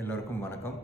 எல்லோருக்கும் வணக்கம்.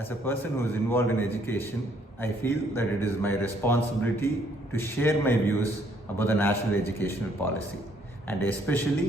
As a person who is involved in education, I feel that it is my responsibility to share my views about the national educational policy and especially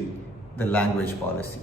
the language policy.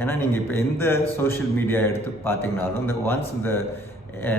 ஏன்னா நீங்கள் இப்போ எந்த social media எடுத்து பார்த்தீங்கனாலும் இந்த once இந்த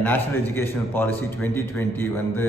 national educational policy 2020 வந்து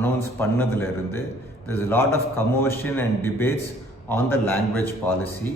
announce பண்ணதுலேருந்து there's a lot of commotion and debates on the language policy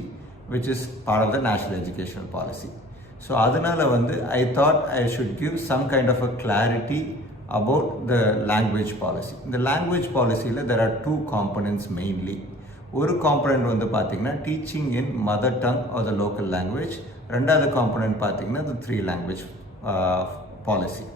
which is part of the national educational policy. So அதனால வந்து I thought I should give some kind of a clarity about the language policy. இந்த language policyல there are two components mainly. ஒரு component வந்து பார்த்தீங்கன்னா teaching இன் mother tongue R த local language. ரெண்டாவது component பார்த்தீங்கன்னா the 3 language policy.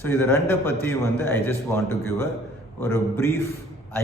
So இது ரெண்டை பற்றியும் வந்து I just want to give ஒரு brief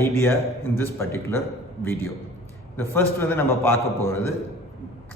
idea in this particular video. The first வந்து நம்ம பார்க்க போகிறது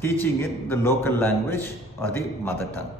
teaching in the local language or the mother tongue.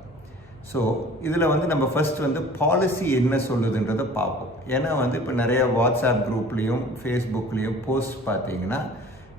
So இதில் வந்து நம்ம ஃபர்ஸ்ட் வந்து பாலிசி என்ன சொல்லுதுன்றதை பார்ப்போம். ஏன்னா வந்து இப்போ நிறைய வாட்ஸ்அப் குரூப்லேயும் ஃபேஸ்புக்லேயும் போஸ்ட் பார்த்தீங்கன்னா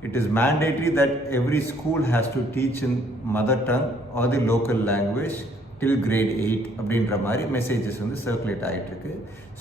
it is mandatory that every school has to teach in mother tongue or the local language till grade 8 அப்படின்ற மாதிரி மெசேஜஸ் வந்து சர்க்குலேட் ஆகிட்டுருக்கு.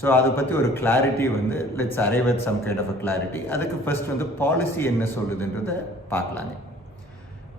ஸோ அதை பற்றி ஒரு கிளாரிட்டி வந்து let's arrive at some kind of a clarity. அதுக்கு ஃபர்ஸ்ட் வந்து பாலிசி என்ன சொல்லுதுன்றதை பார்க்கலாங்க.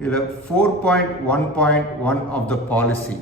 இதில் 4.1.1 of the policy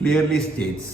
clearly states,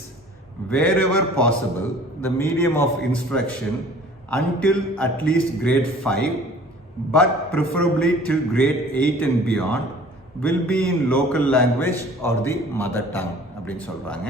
wherever possible, the medium of instruction until at least grade 5, but preferably till grade 8 and beyond, will be in local language or the mother tongue. அப்படின்னு சொல்றாங்க.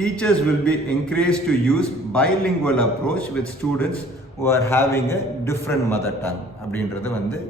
Teachers will be encouraged to use bilingual approach with students who are having a different mother tongue. அப்படின்றது வந்து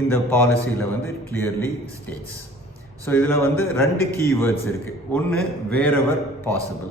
இந்த பாலிசியில் வந்து clearly states. So இதில் வந்து 2 keywords இருக்குது. ஒன்று வேரெவர் பாசிபிள்.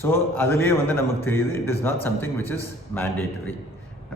ஸோ அதுலேயே வந்து நமக்கு தெரியுது it is not something which is mandatory.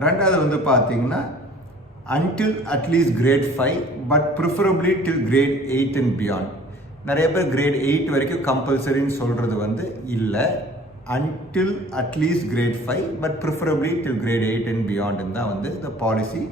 ரெண்டாவது வந்து பார்த்தீங்கன்னா until at least great 5 but preferably till grade 8 and beyond. நிறைய பேர் கிரேட் 8 வரைக்கும் கம்பல்சரின்னு சொல்கிறது வந்து இல்லை, until at least great 5 but preferably till grade 8 and பியாண்டுன்னு தான் வந்து இந்த பாலிசி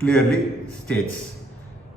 கிளியர்லி ஸ்டேட்ஸ்.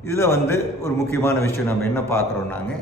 இதில் வந்து ஒரு முக்கியமான விஷயம் நம்ம என்ன பார்க்குறோம்னாங்க,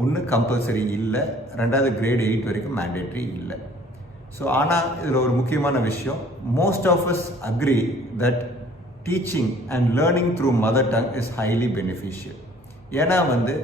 ஒன்று கம்பல்சரி இல்லை, ரெண்டாவது கிரேட் 8 வரைக்கும் மேண்டேட்ரி இல்லை. ஸோ ஆனால் இதில் ஒரு முக்கியமான விஷயம், most of us agree that teaching and learning through mother tongue is highly beneficial. ஏன்னா வந்து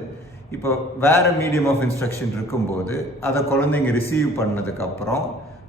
இப்போ வேறு மீடியம் ஆஃப் இன்ஸ்ட்ரக்ஷன் இருக்கும்போது அதை குழந்தைங்க ரிசீவ் பண்ணதுக்கப்புறம்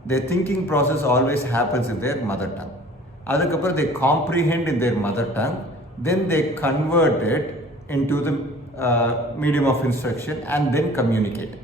their thinking process always happens in their mother tongue. அதுக்கப்புறம் they comprehend in their mother tongue, then they convert it into the medium of instruction and then communicate.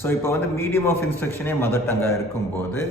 So இப்போ வந்து medium of இன்ஸ்ட்ரக்ஷனே mother டங்காக இருக்கும்போது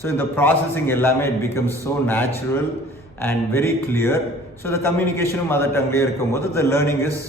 so இந்த processing எல்லாமே it becomes so natural and very clear. So இந்த கம்யூனிகேஷனும் mother டங்லேயே இருக்கும்போது the learning is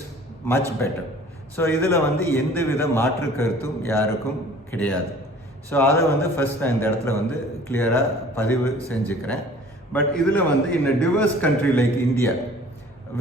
much better. So இதில் வந்து எந்த வித மாற்று கருத்தும் யாருக்கும் கிடையாது. ஸோ அதை வந்து ஃபர்ஸ்ட் நான் இந்த இடத்துல வந்து கிளியராக பதிவு செஞ்சுக்கிறேன். பட் இதில் வந்து in a diverse country like India,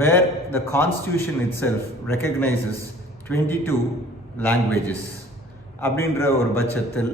where the constitution itself recognizes 22 languages அப்படின்ற ஒரு பட்சத்தில்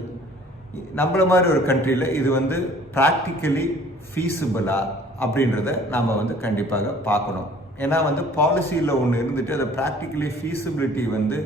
நம்மள மாதிரி ஒரு கண்ட்ரியில் இது வந்து ப்ராக்டிக்கலி ஃபீஸிபிளா அப்படின்றத நாம் வந்து கண்டிப்பாக பார்க்கணும். ஏன்னா வந்து பாலிசியில் ஒன்று இருந்துட்டு அதை ப்ராக்டிக்கலி ஃபீஸிபிலிட்டி வந்து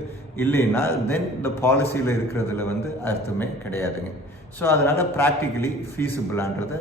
இல்லைன்னா தென் இந்த பாலிசியில் இருக்கிறதுல வந்து அர்த்தமே கிடையாதுங்க. ஸோ அதனால் ப்ராக்டிக்கலி ஃபீஸிபிளான்றதை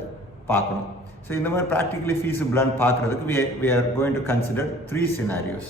பார்க்கணும். ஸோ இந்த மாதிரி ப்ராக்டிக்கலி ஃபீஸிபிளான்னு பார்க்குறதுக்கு we are going to consider 3 scenarios.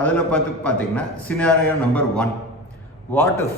அதில் பார்த்தீங்கன்னா scenario number 1, what if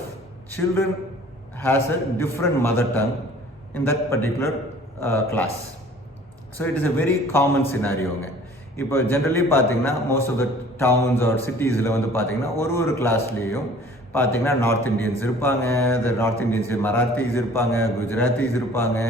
children has a different mother tongue in that particular class? So it is a very common scenarioங்க. இப்போ ஜென்ரலி பார்த்தீங்கன்னா most of the towns or சிட்டிஸில் வந்து பார்த்தீங்கன்னா ஒரு கிளாஸ்லேயும் பார்த்தீங்கன்னா north Indians இருப்பாங்க, த நார்த் இண்டியன்ஸ் மராத்திஸ் இருப்பாங்க, குஜராத்திஸ் இருப்பாங்க.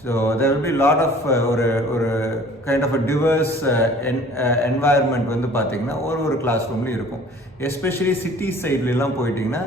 So there will be lot of ஒரு kind of a diverse environment வந்து பார்த்தீங்கன்னா ஒரு கிளாஸ் ரூம்லேயும் இருக்கும். எஸ்பெஷலி சிட்டி சைட்லலாம் போயிட்டிங்கன்னா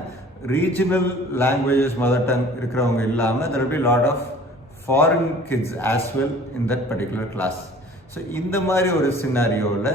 ரீஜனல் லாங்குவேஜஸ் மதர் டங் இருக்கிறவங்க இல்லாமல் there will be lot of foreign kids as well in that particular class. So இந்த மாதிரி ஒரு சினாரியோவில்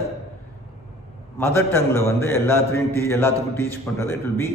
மதர் டங்கில் வந்து எல்லாத்துக்கும் டீச் பண்ணுறது it will be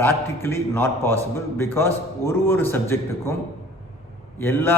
practically not possible. Because ஒரு சப்ஜெக்ட்டுக்கும் எல்லா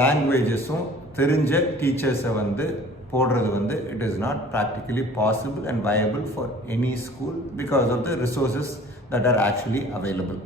லாங்குவேஜஸும் தெரிஞ்ச டீச்சர்ஸை வந்து போடுறது வந்து it is not practically possible and viable for any school because of the resources that are actually available.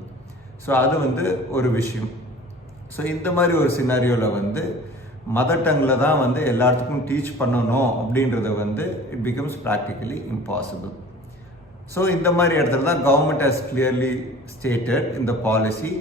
So அது வந்து ஒரு விஷயம். ஸோ இந்த மாதிரி ஒரு சினாரியோவில் வந்து மதர் டங்கில் தான் வந்து எல்லாத்துக்கும் டீச் பண்ணணும் அப்படின்றது வந்து it becomes practically impossible. So இந்த மாதிரி இடத்துல தான் கவர்மெண்ட் ஹஸ் கிளியர்லி ஸ்டேட்டட் இந்த policy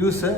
use a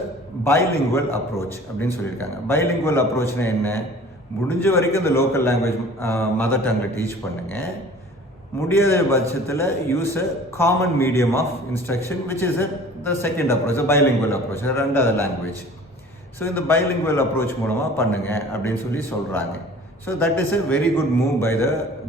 bilingual approach அப்படின்னு சொல்லியிருக்காங்க. பைலிங்குவல் அப்ரோச்னா என்ன? முடிஞ்ச வரைக்கும் இந்த லோக்கல் லாங்குவேஜ் மதர் டங்கில் டீச் பண்ணுங்க. முடியாத பட்சத்தில் use a common medium of instruction which is the second approach, bilingual approach, ரெண்டாவது லாங்குவேஜ். ஸோ இந்த பைலிங்குவல் அப்ரோச் மூலமாக பண்ணுங்க அப்படின்னு சொல்லி சொல்கிறாங்க. So that is a very good move by the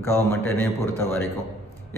government என்னையை பொறுத்த வரைக்கும்.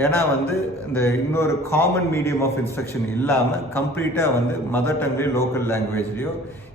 ஏன்னா வந்து இந்த இன்னொரு காமன் மீடியம் ஆஃப் இன்ஸ்ட்ரக்ஷன் இல்லாமல் கம்ப்ளீட்டாக வந்து மதர் டங்லேயோ லோக்கல் லாங்குவேஜ்லேயோ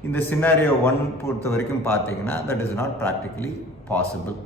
இந்த சினாரியோ 1 பொறுத்த வரைக்கும் பார்த்தீங்கன்னா that is not practically possible.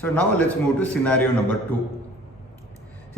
So now let's move to scenario number 2.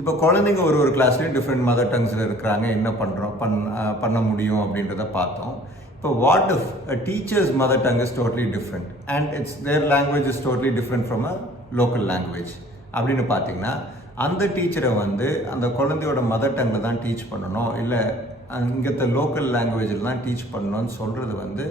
இப்போ குழந்தைங்க ஒரு கிளாஸ்லேயும் டிஃப்ரெண்ட் மதர் டங்ஸில் இருக்கிறாங்க, என்ன பண்ண முடியும் அப்படின்றத பார்த்தோம். இப்போ what if a teacher's mother tongue is totally different and their language is totally different from a local language அப்படின்னு பார்த்தீங்கன்னா அந்த டீச்சரை வந்து அந்த குழந்தையோட மதர் டங்கில் தான் டீச் பண்ணணும், இல்லை இங்கத்த லோக்கல் லாங்குவேஜில் தான் டீச் பண்ணணும்னு சொல்கிறது வந்து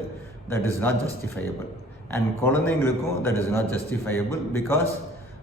that is not justifiable. And குழந்தைங்களுக்கும் that is not justifiable because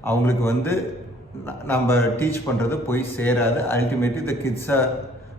அவங்களுக்கு வந்து நம்ம டீச் பண்ணுறது போய் சேராது. Ultimately the kids are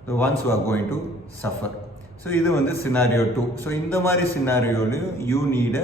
the ones who are going to suffer. So இது வந்து சினாரியோ 2. ஸோ இந்த மாதிரி சினாரியோலையும் you need a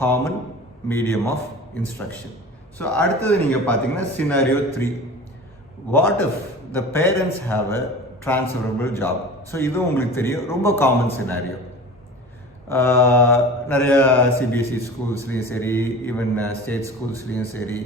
common medium of instruction. So அடுத்தது நீங்கள் பார்த்தீங்கன்னா scenario 3. What if the parents have a transferable job? So இதுவும் உங்களுக்கு தெரியும், ரொம்ப காமன் சினாரியோ. நிறைய சிபிஎஸ்சி ஸ்கூல்ஸ்லேயும் சரி, ஈவன் ஸ்டேட் ஸ்கூல்ஸ்லேயும் சரி,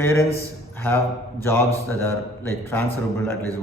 parents have jobs that are like transferable at least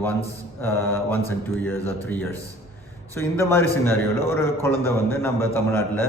once in 2 years or 3 years. So இந்த மாதிரி சினாரியோவில் ஒரு குழந்தை வந்து நம்ம தமிழ்நாட்டில்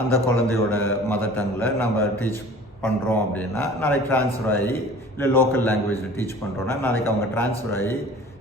அந்த குழந்தையோட மதர் டங்கில் நம்ம டீச் பண்ணுறோம் அப்படின்னா நாளைக்கு ட்ரான்ஸ்ஃபர் ஆகி, இல்லை லோக்கல் லாங்குவேஜில் டீச் பண்ணுறோன்னா நாளைக்கு அவங்க ட்ரான்ஸ்ஃபர் ஆகி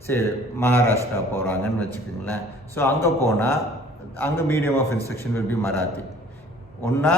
சரி மகாராஷ்டிரா போகிறாங்கன்னு வச்சுக்கோங்களேன். ஸோ அங்கே போனால் அங்கே medium of instruction will be Marathi. ஒன்றா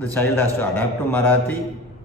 the child has to adapt to Marathi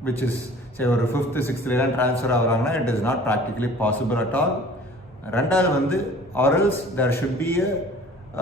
which is say ஒரு 5th 6th ட்ரான்ஸ்ஃபர் ஆகுறாங்கன்னா it is not practically possible at all. ரெண்டாவது வந்து or else there should be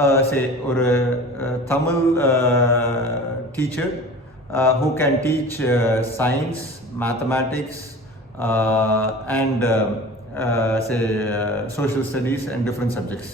a say ஒரு Tamil teacher who can teach science, mathematics and say social studies and different subjects.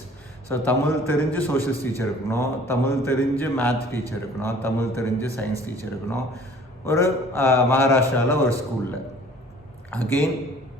So Tamil தெரிஞ்சு social teacher இருக்கணும், தமிழ் தெரிஞ்சு math teacher இருக்கணும், தமிழ் தெரிஞ்சு science teacher இருக்கணும் ஒரு மகாராஷ்டிராவில் ஒரு ஸ்கூலில். Again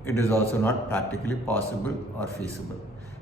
it is also not practically possible R feasible.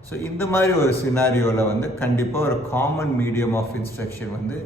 So இந்த மாதிரி ஒரு சினாரியோவில் வந்து கண்டிப்பாக ஒரு காமன் மீடியம் ஆஃப் இன்ஸ்ட்ரக்ஷன் வந்து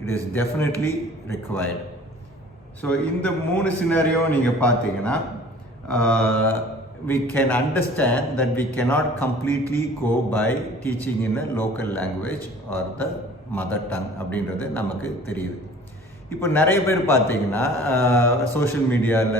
it is definitely required. So இந்த 3 சினாரியோ நீங்கள் பார்த்தீங்கன்னா we can understand that we cannot completely go by teaching in a local language or the mother tongue அப்படின்றது நமக்கு தெரியுது. இப்போ நிறைய பேர் பார்த்தீங்கன்னா சோஷியல் மீடியாவில்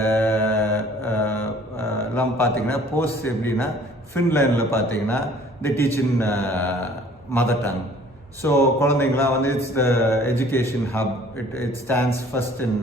எல்லாம் பார்த்தீங்கன்னா போஸ்ட் எப்படின்னா ஃபின்லாண்டில் பார்த்தீங்கன்னா they teach in mother tongue. So குழந்தைங்களாம் வந்து it's the education hub, it stands first in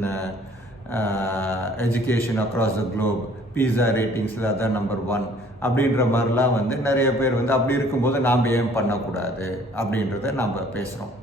education across the globe, PISA ரேட்டிங்ஸில் அதான் நம்பர் 1 அப்படின்ற மாதிரிலாம் வந்து நிறைய பேர் வந்து அப்படி இருக்கும்போது நாம் ஏன் பண்ணக்கூடாது அப்படின்றத நம்ம பேசுகிறோம்.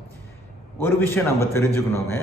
ஒரு விஷயம் நம்ம தெரிஞ்சுக்கணுங்க,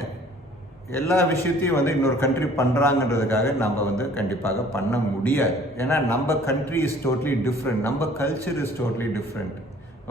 எல்லா விஷயத்தையும் வந்து இன்னொரு கண்ட்ரி பண்ணுறாங்கன்றதுக்காக நம்ம வந்து கண்டிப்பாக பண்ண முடியாது. ஏன்னா நம்ம கண்ட்ரி இஸ் டோட்லி டிஃப்ரெண்ட், நம்ம கல்ச்சர் இஸ் டோட்லி டிஃப்ரெண்ட்.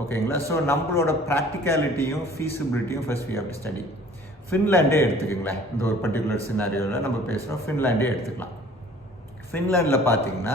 ஓகேங்களா? ஸோ நம்மளோட ப்ராக்டிகாலிட்டியும் ஃபீஸிபிலிட்டியும் first we have to study. ஃபின்லாண்டே எடுத்துக்கங்களேன், இந்த ஒரு பர்டிகுலர் சினாரியோவில் நம்ம பேசுகிறோம், ஃபின்லாண்டே எடுத்துக்கலாம். ஃபின்லாண்டில் பார்த்தீங்கன்னா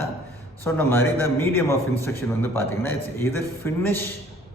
சொன்ன மாதிரி இந்த மீடியம் ஆஃப் இன்ஸ்ட்ரக்ஷன் வந்து பார்த்தீங்கன்னா it's either Finnish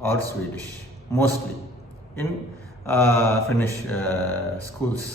or Swedish, mostly in Finnish schools.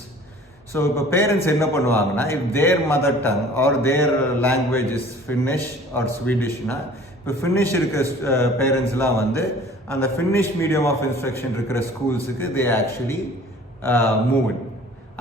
So இப்போ பேரண்ட்ஸ் என்ன பண்ணுவாங்கன்னா, if their mother tongue or their language is Finnish or ஸ்வீடிஷ்னா, இப்போ ஃபின்னிஷ் இருக்கிற பேரண்ட்ஸ்லாம் வந்து அந்த ஃபின்னிஷ் மீடியம் ஆஃப் இன்ஸ்ட்ரக்ஷன் இருக்கிற ஸ்கூல்ஸுக்கு தே ஆக்சுவலி மூவ் இன்.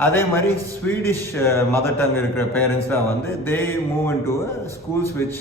அதே மாதிரி ஸ்வீடிஷ் மதர் டங் இருக்கிற பேரண்ட்ஸ்லாம் வந்து they move in to schools which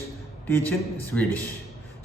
teach in Swedish.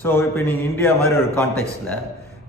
So இப்போ நீங்கள் இந்தியா மாதிரி ஒரு கான்டெக்ஸ்டில்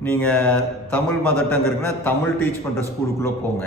நீங்கள் தமிழ் மதர் டங் இருக்குன்னா தமிழ் டீச் பண்ணுற ஸ்கூலுக்குள்ளே போங்க,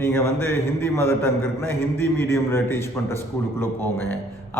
நீங்கள் வந்து ஹிந்தி மதர் டங் இருக்குன்னா ஹிந்தி மீடியமில் டீச் பண்ணுற ஸ்கூலுக்குள்ளே போங்க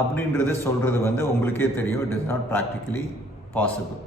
அப்படின்றது சொல்கிறது வந்து உங்களுக்கே தெரியும், it is not practically possible.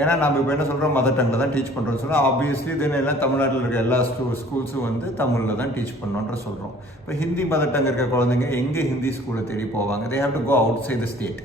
ஏன்னா நம்ம இப்போ என்ன சொல்கிறோம், மதர் டங்கில் தான் டீச் பண்ணுறோம்னு சொன்னால் ஆப்வியஸ்லி தென் எல்லாம் தமிழ்நாட்டில் இருக்க எல்லா ஸ்கூல்ஸும் வந்து தமிழில் தான் டீச் பண்ணோன்ற சொல்கிறோம். இப்போ ஹிந்தி மதர் டங் இருக்க குழந்தைங்க எங்கே ஹிந்தி ஸ்கூலை தேடி போவாங்க? They have to go outside the state.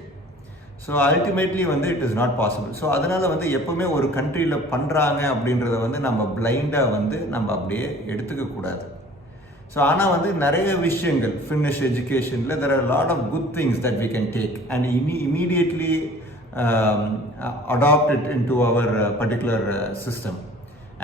So ultimately வந்து it is not possible. So அதனால் வந்து எப்போவுமே ஒரு கண்ட்ரியில் பண்ணுறாங்க அப்படின்றத வந்து நம்ம பிளைண்டாக வந்து நம்ம அப்படியே எடுத்துக்கக்கூடாது. ஸோ ஆனால் வந்து நிறைய விஷயங்கள் ஃபினிஷ் எஜுகேஷனில் there are lot of good things that we can take and immediately adopt it into our particular system,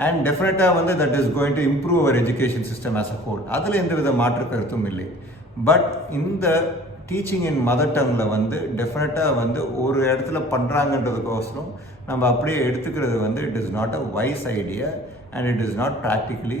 and definitely வந்து that is going to improve our education system as a whole. அதில் எந்த வித மாற்று கருத்தும் இல்லை. But இந்த teaching இன் mother டங்கில் வந்து டெஃபினட்டாக வந்து ஒரு இடத்துல பண்ணுறாங்கன்றதுக்கோசரம் நம்ம அப்படியே எடுத்துக்கிறது வந்து it is not a wise idea and it is not practically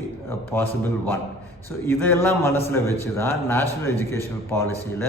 possible one. So இதெல்லாம் மனசில் வச்சு தான் நேஷ்னல் எஜுகேஷனல் பாலிசியில்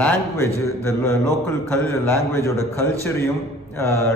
லாங்குவேஜ் இந்த லோக்கல் லாங்குவேஜோட கல்ச்சரையும்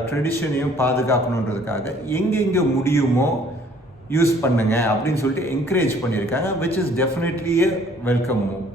ட்ரெடிஷனையும் பாதுகாக்கணுன்றதுக்காக எங்கெங்கே முடியுமோ யூஸ் பண்ணுங்க அப்படின்னு சொல்லிட்டு என்கரேஜ் பண்ணியிருக்காங்க, which is definitely a welcome move.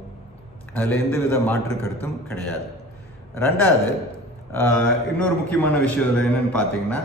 அதில் எந்த வித மாற்று கருத்தும் கிடையாது. ரெண்டாவது இன்னொரு முக்கியமான விஷயம் அதில் என்னென்னு பார்த்தீங்கன்னா,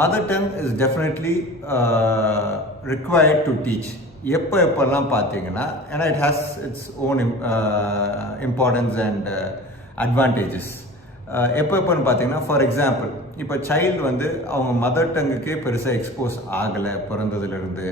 mother tongue is definitely required to teach. எப்போல்லாம் பார்த்தீங்கன்னா, ஏன்னா it has its own importance and advantages. எப்போன்னு பார்த்தீங்கன்னா, ஃபார் எக்ஸாம்பிள் இப்போ சைல்டு வந்து அவங்க மதர் டங்குக்கே பெருசாக எக்ஸ்போஸ் ஆகலை, பிறந்ததுலேருந்து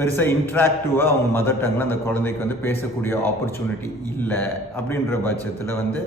பெருசாக இன்ட்ராக்டிவாக அவங்க மதர் டங்கில் அந்த குழந்தைக்கு வந்து பேசக்கூடிய ஆப்பர்ச்சுனிட்டி இல்லை அப்படின்ற பட்சத்தில் வந்து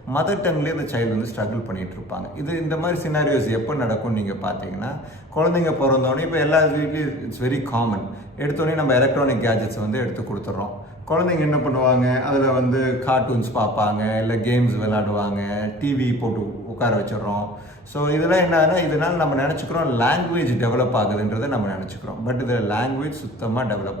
மதர் டங்லேயே அந்த சைல்டு வந்து ஸ்ட்ரகிள் பண்ணிகிட்டு இருப்பாங்க. இந்த மாதிரி சினாரியோஸ் எப்போ நடக்கும்னு நீங்கள் பார்த்தீங்கன்னா, குழந்தைங்க பிறந்தோடனே இப்போ எல்லா வீட்லேயும் இட்ஸ் வெரி காமன், எடுத்தோடனே நம்ம எலக்ட்ரானிக் கேஜெட்ஸ் வந்து எடுத்து கொடுத்துட்றோம். குழந்தைங்க என்ன பண்ணுவாங்க, அதில் வந்து கார்ட்டூன்ஸ் பார்ப்பாங்க, இல்லை கேம்ஸ் விளையாடுவாங்க, டிவி போட்டு உட்கார வச்சிடறோம். ஸோ இதெல்லாம் என்னன்னா, இதனால் நம்ம நினச்சிக்கிறோம் லாங்குவேஜ் டெவலப் ஆகுதுன்றதை நம்ம நினச்சிக்கிறோம். பட் இதில் லாங்குவேஜ் சுத்தமாக டெவலப்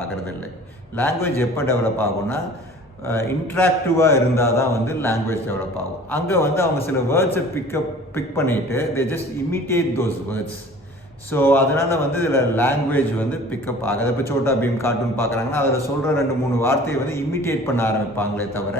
ஆகிறது இல்லை. லாங்குவேஜ் எப்போ டெவலப் ஆகும்னா, இன்ட்ராக்டிவாக இருந்தால் தான் வந்து லாங்குவேஜ் டெவலப் ஆகும். அங்கே வந்து அவங்க சில வேர்ட்ஸை பிக் பண்ணிவிட்டு they just imitate those words. So அதனால் வந்து இதில் லாங்குவேஜ் வந்து பிக்கப் ஆகுது. இப்போ சோட்டா பீம் கார்ட்டூன் பார்க்குறாங்கன்னா அதில் சொல்கிற 2-3 வார்த்தையை வந்து இமிட்டேட் பண்ண ஆரம்பிப்பாங்களே தவிர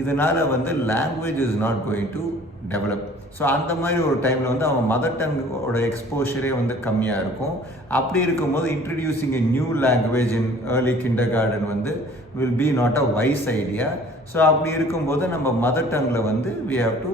இதனால் வந்து language is not going to develop. So அந்த மாதிரி ஒரு டைமில் வந்து அவங்க மதர் டங்கோட எக்ஸ்போஷரே வந்து கம்மியாக இருக்கும். அப்படி இருக்கும்போது introducing a new language in early kindergarten வந்து will be not a wise idea. So அப்படி இருக்கும்போது நம்ம மதர் டங்கில் வந்து we have to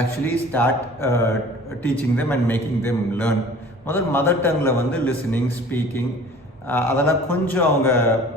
actually start teaching them and making them learn. முதல் மதர் டங்கில் வந்து லிசனிங், ஸ்பீக்கிங் அதெல்லாம் கொஞ்சம் அவங்க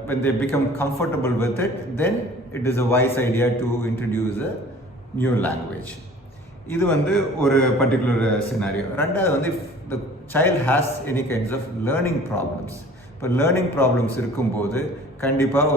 when they become comfortable with it, then it is a wise idea to introduce a new language. இது வந்து ஒரு particular scenario. ரெண்டாவது வந்து if the child has any kinds of learning problems, இப்போ லேர்னிங் ப்ராப்ளம்ஸ் இருக்கும்போது கண்டிப்பாக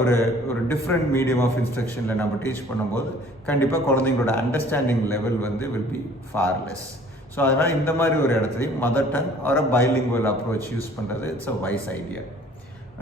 ஒரு டிஃப்ரெண்ட் மீடியம் ஆஃப் இன்ஸ்ட்ரக்ஷனில் நம்ம டீச் பண்ணும்போது கண்டிப்பாக குழந்தைங்களோட அண்டர்ஸ்டாண்டிங் லெவல் வந்து will B for less. So அதனால் இந்த மாதிரி ஒரு இடத்துலையும் மதர் டங் ஆர் அ பைலிங்குவல் அப்ரோச் யூஸ் பண்ணுறது இட்ஸ் அ வைஸ் ஐடியா.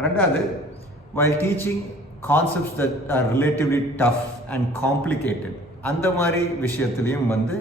ரெண்டாவது, while teaching concepts that are relatively tough and complicated, அந்த மாதிரி விஷயத்துலையும் வந்து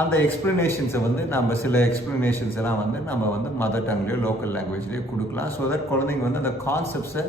அந்த எக்ஸ்ப்ளனேஷன்ஸை வந்து நம்ம சில எக்ஸ்ப்ளனேஷன்ஸ் எல்லாம் வந்து நம்ம வந்து மதர் டங்லேயோ லோக்கல் லாங்குவேஜ்லேயோ கொடுக்கலாம். ஸோ தட் குழந்தைங்க வந்து அந்த கான்செப்ட்ஸை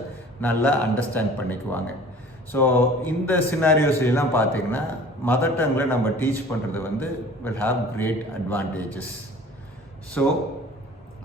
நல்லா அண்டர்ஸ்டாண்ட் பண்ணிக்குவாங்க. ஸோ இந்த சினாரியோஸ்லாம் பார்த்தீங்கன்னா மதர் டங்கில் நம்ம டீச் பண்ணுறது வந்து will have great advantages. So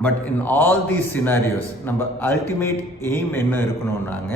but in all these scenarios நம்ம அல்டிமேட் எய்ம் என்ன இருக்கணும்னாங்க,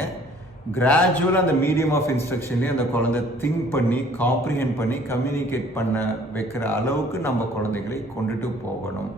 கிராஜுவலாக அந்த மீடியம் ஆஃப் இன்ஸ்ட்ரக்ஷன்லேயே அந்த குழந்தை திங்க் பண்ணி காம்ப்ரிஹெண்ட் பண்ணி கம்யூனிகேட் பண்ண வைக்கிற அளவுக்கு நம்ம குழந்தைகளை கொண்டுட்டு போகணும்.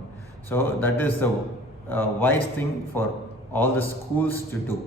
So that is the wise thing for all the schools to do.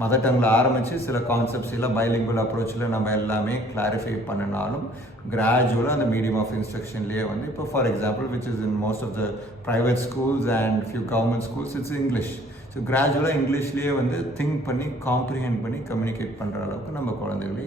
Mother டங்கில் ஆரம்பித்து சில கான்செப்ட்ஸ் எல்லாம் பைலிங்குவல் அப்ரோச்சில் நம்ம எல்லாமே கிளாரிஃபை பண்ணினாலும் கிராஜுவலாக அந்த மீடியம் ஆஃப் இன்ஸ்ட்ரக்ஷன்லேயே வந்து இப்போ for example which is in most of the private schools and few government schools it's English. So கிராஜுவலாக இங்கிலீஷ்லேயே வந்து திங்க் பண்ணி காம்ப்ரிஹெண்ட் பண்ணி கம்யூனிகேட் பண்ணுற அளவுக்கு நம்ம குழந்தைகளை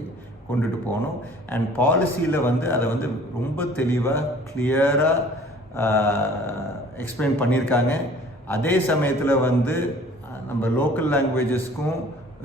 கொண்டுட்டு போகணும். அண்ட் பாலிசியில் வந்து அதை வந்து ரொம்ப தெளிவாக கிளியராக எக்ஸ்பிளைன் பண்ணியிருக்காங்க. அதே சமயத்தில் வந்து நம்ம லோக்கல் லாங்குவேஜஸ்க்கும்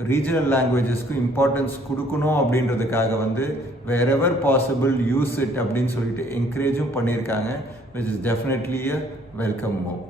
ரீஜனல் லாங்குவேஜஸ்க்கும் இம்பார்ட்டன்ஸ் கொடுக்கணும் அப்படின்றதுக்காக வந்து wherever possible யூஸ் இட் அப்படின்னு சொல்லிட்டு என்கரேஜும் பண்ணியிருக்காங்க, which is definitely a welcome move.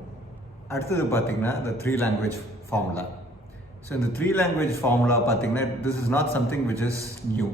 அடுத்தது பார்த்தீங்கன்னா the 3 language formula. ஸோ இந்த 3 language formula பார்த்தீங்கன்னா this is not something which is new.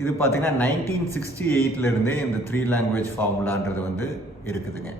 இது பார்த்தீங்கன்னா 1968 இருந்தே இந்த 3 language formulaன்றது வந்து இருக்குதுங்க.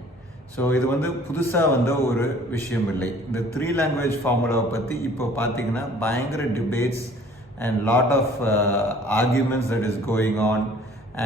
ஸோ இது வந்து புதுசாக வந்த ஒரு விஷயம் இல்லை. இந்த 3 language ஃபார்முலாவை பற்றி இப்போ பார்த்தீங்கன்னா பயங்கர debates and lot of arguments that is going on,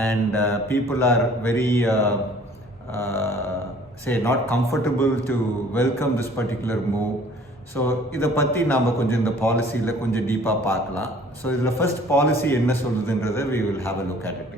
and people are very say not comfortable to welcome this particular move. So இதை பற்றி நாம் கொஞ்சம் இந்த பாலிசியில் கொஞ்சம் டீப்பாக பார்க்கலாம். ஸோ இதில் ஃபர்ஸ்ட் பாலிசி என்ன சொல்லுதுன்றதை we will have a look at it.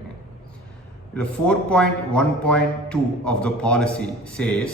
The 4.1.2 of the policy says,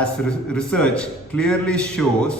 as research clearly shows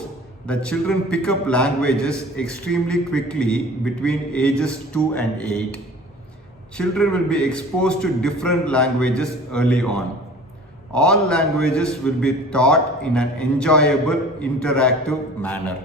that children pick up languages extremely quickly between ages 2 and 8. Children will be exposed to different languages early on. All languages will be taught in an enjoyable, interactive manner.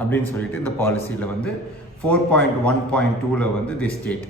அப்படின்னு சொல்லிட்டு இந்த பாலிசியில் வந்து 4.1.2ல வந்து they state.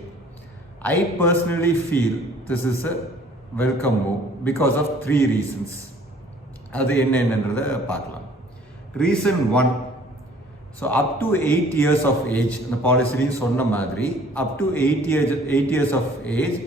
I personally feel this is a welcome move because of 3 reasons. அது என்னன்றதை பார்க்கலாம். Reason 1, so up to 8 years of age, இந்த பாலிசிலையும் சொன்ன மாதிரி up to 8 years of age,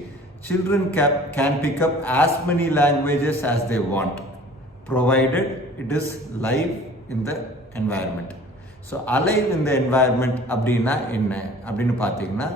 children can pick up as many languages as they want, provided it is live in the environment. So alive in the environment அப்படின்னா என்ன அப்படின்னு பார்த்தீங்கன்னா,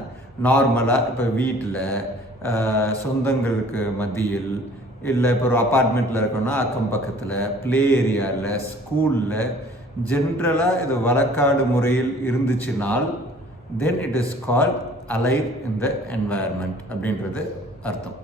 நார்மலாக இப்போ வீட்டில் சொந்தங்களுக்கு மத்தியில், இல்லை இப்போ ஒரு அப்பார்ட்மெண்ட்டில் இருக்கணும்னா அக்கம் பக்கத்தில், ப்ளே ஏரியாவில், ஸ்கூலில் ஜென்ரலாக இது வழக்காடு முறையில் இருந்துச்சுனால் then it is called alive in the environment அப்படின்றது அர்த்தம்.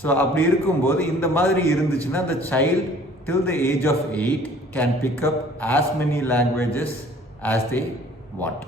ஸோ அப்படி இருக்கும்போது இந்த மாதிரி இருந்துச்சுன்னா the child till the age of 8 can pick up as many languages as they want.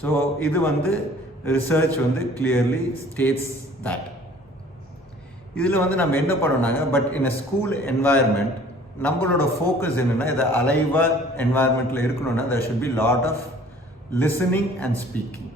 So இது வந்து ரிசர்ச் வந்து clearly states that. இதில் வந்து நம்ம என்ன பண்ணோம்னாங்க, but in a school environment நம்மளோட ஃபோக்கஸ் என்னென்னா, இதை அலைவாக என்வாயர்மெண்ட்டில் இருக்கணும்னா there should be lot of listening and speaking.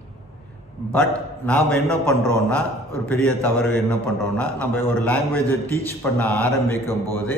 But நாம் என்ன பண்ணுறோன்னா, ஒரு பெரிய தவறு என்ன பண்ணுறோன்னா, நம்ம ஒரு லாங்குவேஜை டீச் பண்ண ஆரம்பிக்கும் போது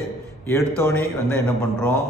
எடுத்தோடனே வந்து என்ன பண்ணுறோம்,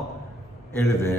எழுது,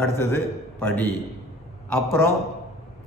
அடுத்தது படி, அப்புறம்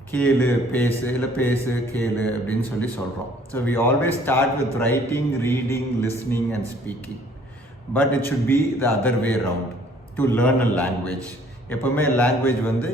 கேளு பேசு, இல்லை பேசு கேளு அப்படின்னு சொல்லி சொல்கிறோம். So we always start with writing, reading, listening and speaking. But it should be the other way round to learn a language. எப்போவுமே லாங்குவேஜ் வந்து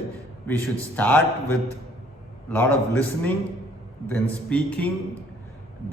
we should start with lot of listening, then speaking,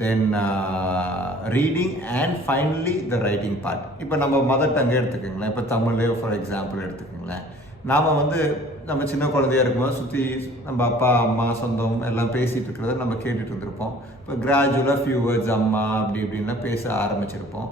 then reading and finally the writing part. இப்போ நம்ம mother டங்கை எடுத்துக்கோங்களேன், இப்போ தமிழே for example எடுத்துக்கோங்களேன். நாம் வந்து நம்ம சின்ன குழந்தையாக இருக்கும்போது சுற்றி நம்ம அப்பா அம்மா சொந்தம் எல்லாம் பேசிகிட்டு இருக்கிறத நம்ம கேட்டுட்டு இருந்திருப்போம். இப்போ கிராஜுவலாக ஃபியூ வேர்ட்ஸ் அம்மா அப்படி இப்படின்லாம் பேச ஆரம்பிச்சிருப்போம்.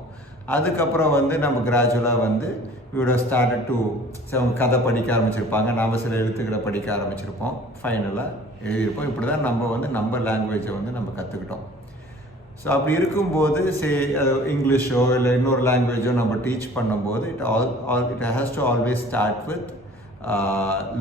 அதுக்கப்புறம் வந்து நம்ம கிராஜுவலாக வந்து இவோட ஸ்டார்டட் டு அவங்க கதை படிக்க ஆரம்பிச்சிருப்பாங்க, நாம் சில எழுத்துக்களை படிக்க ஆரம்பிச்சிருப்போம், ஃபைனலாக எழுதியிருப்போம். இப்படி தான் நம்ம வந்து நம்ம லாங்குவேஜை வந்து நம்ம கற்றுக்கிட்டோம். ஸோ அப்படி இருக்கும்போது இங்கிலீஷோ இல்லை இன்னொரு லாங்குவேஜோ நம்ம டீச் பண்ணும்போது it has to always start with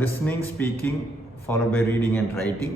listening, speaking, followed by reading and writing.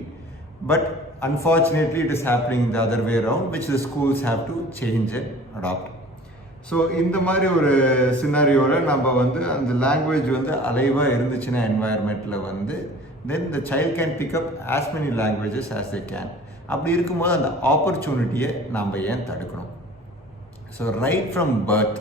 But unfortunately it is happening the other way around, which the schools have to change and adopt. So இந்த மாதிரி ஒரு சினாரியோவில் நம்ம வந்து அந்த language வந்து அலைவாக இருந்துச்சுன்னா என்வாயர்மெண்ட்டில் வந்து then the child can pick up as many languages as they can. அப்படி இருக்கும்போது அந்த ஆப்பர்ச்சுனிட்டியை நம்ம ஏன் தடுக்கணும்? ஸோ ரைட் ஃப்ரம் பர்த்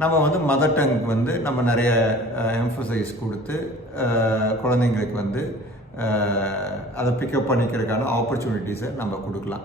நம்ம வந்து மதர் டங் வந்து நம்ம நிறைய எம்ஃபசைஸ் கொடுத்து குழந்தைங்களுக்கு வந்து அதை பிக்கப் பண்ணிக்கிறதுக்கான ஆப்பர்ச்சுனிட்டிஸை நம்ம கொடுக்கலாம்.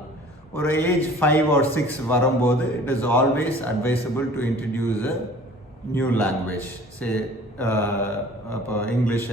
ஒரு ஏஜ் 5 or 6 வரும்போது it is always advisable to introduce a new language. Say இப்போ English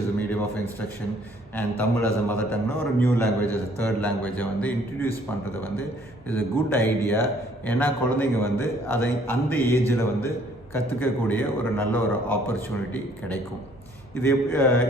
is a medium of instruction and Tamil as a mother டங்னா ஒரு new language as a third லாங்குவேஜை வந்து இன்ட்ரடியூஸ் பண்ணுறது வந்து இஸ் அ குட் ஐடியா. ஏன்னா குழந்தைங்க வந்து அதை அந்த ஏஜில் வந்து கற்றுக்கக்கூடிய ஒரு நல்ல ஒரு ஆப்பர்ச்சுனிட்டி கிடைக்கும்.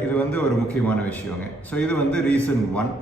இது வந்து ஒரு முக்கியமான விஷயங்க. ஸோ இது வந்து ரீசன் 1.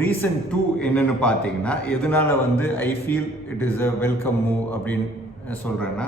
ரீசன் 2 என்னென்னு பார்த்தீங்கன்னா, எதனால் வந்து I feel it is a welcome move அப்படின்னு சொல்கிறேன்னா,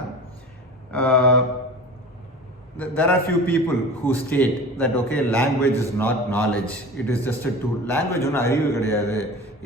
there are few people who state that okay, language is not knowledge, it is just a tool. language ஒன்றும் அறிவு கிடையாது,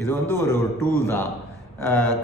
இது வந்து ஒரு டூல் தான்.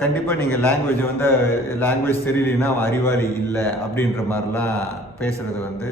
கண்டிப்பாக நீங்கள் லாங்குவேஜை வந்து லாங்குவேஜ் தெரியலன்னா அறிவாளி இல்லை அப்படின்ற மாதிரிலாம் பேசுகிறது வந்து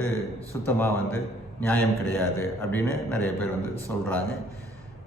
சுத்தமாக வந்து நியாயம் கிடையாது அப்படின்னு நிறைய பேர் வந்து சொல்கிறாங்க.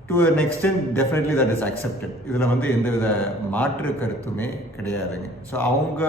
To an extent definitely that is accepted. இதில் வந்து எந்தவித மாற்று கருத்துமே கிடையாதுங்க. ஸோ அவங்க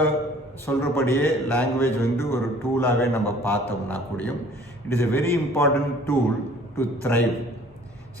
சொல்கிறபடியே லாங்குவேஜ் வந்து ஒரு டூலாகவே நம்ம பார்த்தோம்னா கூடியும் it is a very important tool to thrive.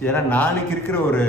ஏன்னா நாளைக்கு இருக்கிற ஒரு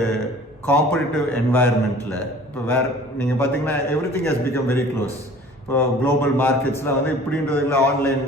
காம்படிட்டிவ் என்வாயர்மெண்ட்டில் இப்போ வேறு நீங்கள் பார்த்தீங்கன்னா everything has become very close. இப்போ குளோபல் மார்க்கெட்ஸ்லாம் வந்து இப்படின்றதுல ஆன்லைன்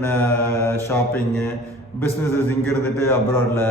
ஷாப்பிங்கு பிஸ்னஸஸ் இங்கே இருந்துட்டு அப்ராடில்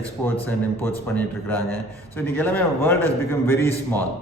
எக்ஸ்போர்ட்ஸ் அண்ட் இம்போர்ட்ஸ் பண்ணிகிட்ருக்குறாங்க. ஸோ இன்றைக்கி எல்லாமே world has become very small.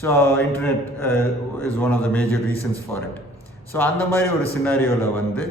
So internet is one of the major reasons for it. So அந்த மாதிரி ஒரு சினாரியோவில் வந்து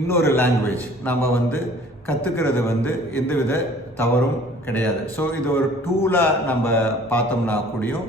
இன்னொரு லாங்குவேஜ் நம்ம வந்து கற்றுக்கிறது வந்து எந்தவித தவறும் கிடையாது. ஸோ இது ஒரு டூலாக நம்ம பார்த்தோம்னா கூடியும்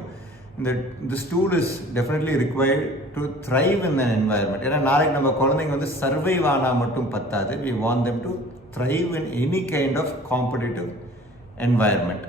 this tool is definitely required to thrive in an environment. ஏன்னா நாளைக்கு நம்ம குழந்தைங்க வந்து சர்வைவ் ஆனால் மட்டும் பத்தாது. we want them to thrive in any kind of competitive environment.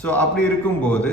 So அப்படி இருக்கும்போது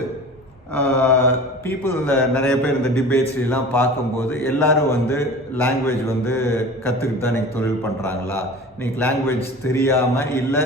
பீப்புள் நிறைய பேர் இந்த டிபேட்ஸ்லாம் பார்க்கும்போது எல்லாரும் வந்து லாங்குவேஜ் வந்து கற்றுக்கிட்டு தான் நீங்கள் தொழில் பண்ணுறாங்களா, நீங்கள் லாங்குவேஜ் தெரியாமல் இல்லை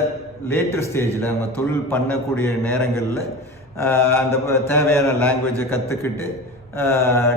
லேட்டர் ஸ்டேஜில் அவங்க தொழில் பண்ணக்கூடிய நேரங்களில் அந்த தேவையான லாங்குவேஜை கற்றுக்கிட்டு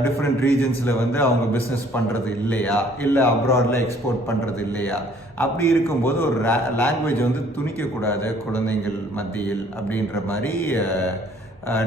டிஃப்ரெண்ட் ரீஜன்ஸில் வந்து அவங்க பிஸ்னஸ் பண்ணுறது இல்லையா, இல்லை அப்ராடில் எக்ஸ்போர்ட் பண்ணுறது இல்லையா? அப்படி இருக்கும்போது ஒரு லாங்குவேஜ் வந்து துணிக்கக்கூடாது குழந்தைங்கள் மத்தியில் அப்படின்ற மாதிரி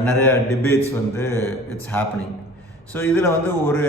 நிறைய டிபேட்ஸ் வந்து இட்ஸ் ஹேப்பனிங். ஸோ இதில் வந்து ஒரு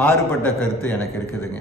மாறுபட்ட கருத்து எனக்கு இருக்குதுங்க.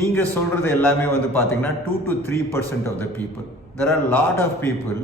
நீங்கள் சொல்கிறது எல்லாமே வந்து பார்த்தீங்கன்னா 2 to 3% of the people. There are lot of people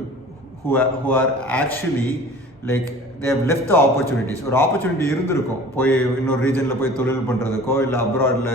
who are actually like they have left the opportunities. ஒரு ஆப்பர்ச்சுனிட்டி இருந்திருக்கும், போய் இன்னொரு ரீஜனில் போய் தொழில் பண்ணுறதுக்கோ இல்லை அப்ராடில்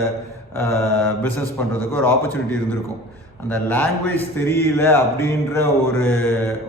பிஸ்னஸ் பண்ணுறதுக்கோ ஒரு ஆப்பர்ச்சுனிட்டி இருந்திருக்கும். அந்த லாங்குவேஜ் தெரியல அப்படின்ற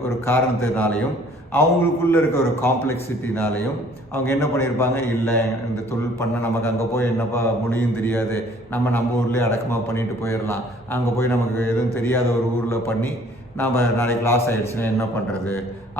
ஒரு காரணத்தினாலையும் அவங்களுக்குள்ளே இருக்க ஒரு காம்ப்ளெக்சிட்டினாலையும் அவங்க என்ன பண்ணியிருப்பாங்க, இல்லை இந்த தொழில் பண்ண நமக்கு அங்கே போய் என்னப்பா மொழியும் தெரியாது, நம்ம ஊர்லேயே அடக்கமாக பண்ணிட்டு போயிடலாம், அங்கே போய் நமக்கு எதுவும் தெரியாத ஒரு ஊரில் பண்ணி நாம் நாளைக்கு லாஸ் ஆகிடுச்சுன்னா என்ன பண்ணுறது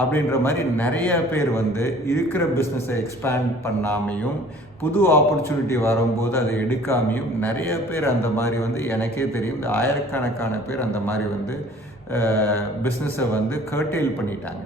அப்படின்ற மாதிரி நிறைய பேர் வந்து இருக்கிற பிஸ்னஸை எக்ஸ்பேண்ட் பண்ணாமையும் புது ஆப்பர்ச்சுனிட்டி வரும்போது அதை எடுக்காமையும் நிறைய பேர் அந்த மாதிரி வந்து எனக்கே தெரியும் இந்த ஆயிரக்கணக்கான பேர் அந்த மாதிரி வந்து பிஸ்னஸை வந்து கர்டெயில் பண்ணிட்டாங்க.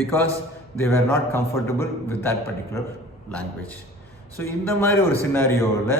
Because they were not comfortable with that particular language. So இந்த மாதிரி ஒரு சினாரியோவில்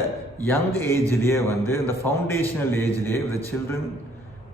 யங் ஏஜ்லேயே வந்து இந்த foundational ஏஜ்லேயே the children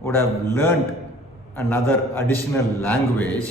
would have learned another additional language.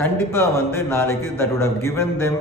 கண்டிப்பாக வந்து நாளைக்கு that would have given them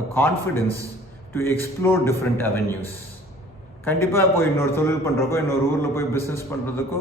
a confidence to explore different avenues. கண்டிப்பாக போய் இன்னொரு தொழில் பண்ணுறக்கோ இன்னொரு ஊரில் போய் பிஸ்னஸ் பண்ணுறதுக்கோ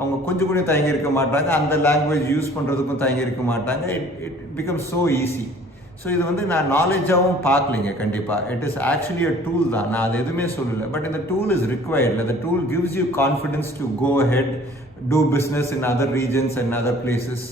அவங்க கொஞ்சம் கூட தயங்கி இருக்க மாட்டாங்க, அந்த லாங்குவேஜ் யூஸ் பண்ணுறதுக்கும் தயங்கி இருக்க மாட்டாங்க. It become so easy. So இது வந்து நான் நாலேஜாகவும் பார்க்கலைங்க. கண்டிப்பாக it is actually a tool தான், நான் அது எதுவுமே சொல்லலை. பட் இந்த tool is required. The tool gives you confidence to go head to business in other regions and other places.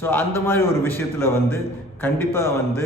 So அந்த மாதிரி ஒரு விஷயத்தில் வந்து கண்டிப்பாக வந்து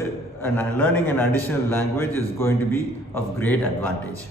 learning and additional language is going to be of great advantage.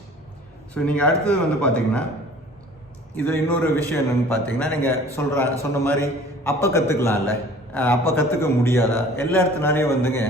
So நீங்கள் அடுத்தது வந்து பார்த்தீங்கன்னா இதில் இன்னொரு விஷயம் என்னென்னு பார்த்தீங்கன்னா, நீங்கள் சொன்ன மாதிரி அப்போ கற்றுக்கலாம்ல, அப்போ கற்றுக்க முடியாதா? எல்லா இடத்துனாலையும் வந்துங்க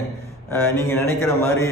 நீங்கள் நினைக்கிற மாதிரி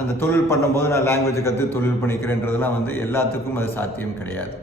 அந்த தொழில் பண்ணும்போது நான் லாங்குவேஜை கற்று தொழில் பண்ணிக்கிறேன்றதெல்லாம் வந்து எல்லாத்துக்கும் அது சாத்தியம் கிடையாது.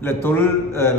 இல்லை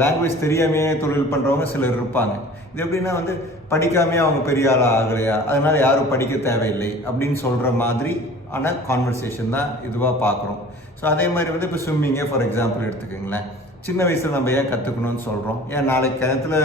லாங்குவேஜ் தெரியாமையே தொழில் பண்ணுறவங்க சிலர் இருப்பாங்க. இது எப்படின்னா வந்து படிக்காமையே அவங்க பெரிய ஆளாக ஆகலையா, அதனால் யாரும் படிக்க தேவையில்லை அப்படின்னு சொல்கிற மாதிரி ஆன கான்வர்சேஷன் தான் இதுவாக பார்க்குறோம். ஸோ அதே மாதிரி வந்து இப்போ ஸ்விம்மிங்கே ஃபார் எக்ஸாம்பிள் எடுத்துக்கோங்களேன். சின்ன வயசில் நம்ம ஏன் கற்றுக்கணும்னு சொல்கிறோம்? ஏன் நாளைக்கு கிணத்துல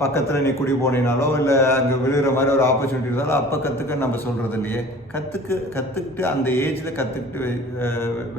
பக்கத்தில் நீ குடி போனீங்கனாலோ இல்லை அங்கே விழுகிற மாதிரி ஒரு ஆப்பர்ச்சுனிட்டி இருந்தாலும் அப்போ கற்றுக்க நம்ம சொல்கிறது இல்லையே. கற்றுக்கிட்டு அந்த ஏஜில் கற்றுக்கிட்டு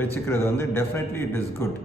வச்சுக்கிறது வந்து definitely it is good.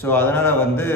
So அதனால் வந்து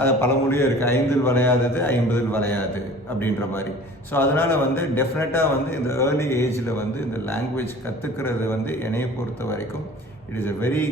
அது பழமொழியே இருக்குது, 5 வளையாதது 50 வளையாது அப்படின்ற மாதிரி. ஸோ அதனால் வந்து டெஃபினட்டாக வந்து இந்த ஏர்லி ஏஜில் வந்து இந்த லாங்குவேஜ் கற்றுக்கிறது வந்து என்னையை பொறுத்த வரைக்கும் it is a very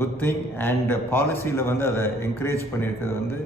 good thing. And பாலிசியில் வந்து அதை என்கரேஜ் பண்ணியிருக்கிறது வந்து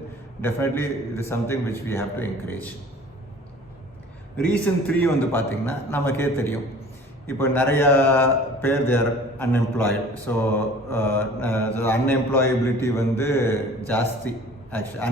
definitely it is something which we have to encourage. Reason 3 வந்து பார்த்திங்கன்னா நமக்கே தெரியும், இப்போ நிறையா பேர் தேர் அன்எம்ப்ளாய்டு. ஸோ அன்எம்ப்ளாயபிலிட்டி வந்து ஜாஸ்தி. ஆக்சுவலி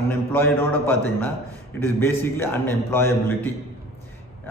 அன்எம்ப்ளாய்டோட பார்த்தீங்கன்னா இட் இஸ் பேசிக்லி அன்எம்ப்ளாயபிலிட்டி.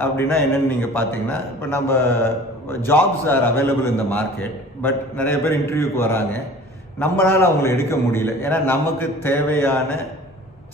அப்படின்னா என்னென்னு நீங்கள் பார்த்தீங்கன்னா, இப்போ நம்ம jobs are available in the market, but நிறைய பேர் இன்டர்வியூக்கு வராங்க, நம்மளால் அவங்கள எடுக்க முடியல. ஏன்னா நமக்கு தேவையான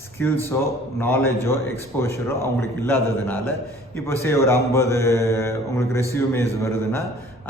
ஸ்கில்ஸோ நாலேஜோ எக்ஸ்போஷரோ அவங்களுக்கு இல்லாததுனால இப்போ ஒரு 50 உங்களுக்கு ரெஸ்யூமேஸ் வருதுன்னா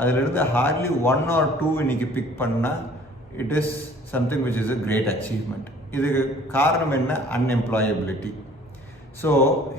அதிலிருந்து ஹார்ட்லி 1 or 2 இன்னைக்கு பிக் பண்ணால் it is something which is a great achievement. இதுக்கு காரணம் என்ன? அன்எம்ப்ளாயபிலிட்டி. ஸோ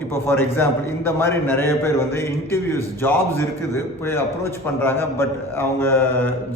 இப்போ ஃபார் எக்ஸாம்பிள் இந்த மாதிரி நிறைய பேர் வந்து இன்டர்வியூஸ் ஜாப்ஸ் இருக்குது போய் அப்ரோச் பண்ணுறாங்க, பட் அவங்க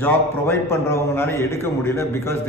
ஜாப் ப்ரொவைட் பண்ணுறவங்கனால எடுக்க முடியல because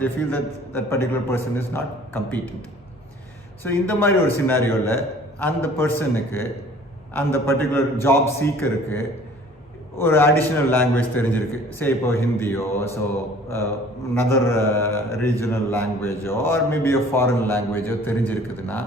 they feel that particular person is not competent. So இந்த மாதிரி ஒரு சினாரியோவில் அந்த பர்சனுக்கு, அந்த பர்டிகுலர் ஜாப் சீக்கருக்கு ஒரு அடிஷ்னல் லாங்குவேஜ் தெரிஞ்சிருக்கு. சே இப்போ ஹிந்தியோ, ஸோ another ரீஜனல் லாங்குவேஜோ ஆர் மேபி அ ஃபாரின் லாங்குவேஜோ தெரிஞ்சிருக்குதுன்னா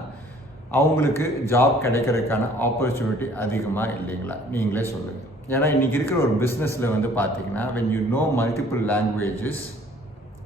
அவங்களுக்கு ஜாப் கிடைக்கிறதுக்கான ஆப்பர்ச்சுனிட்டி அதிகமாக இல்லைங்களா? நீங்களே சொல்லுங்கள். ஏன்னா இன்றைக்கி இருக்கிற ஒரு பிஸ்னஸில் வந்து பார்த்தீங்கன்னா when you know multiple languages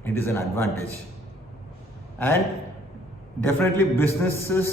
it is an advantage, and definitely businesses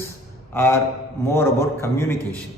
are more about communication.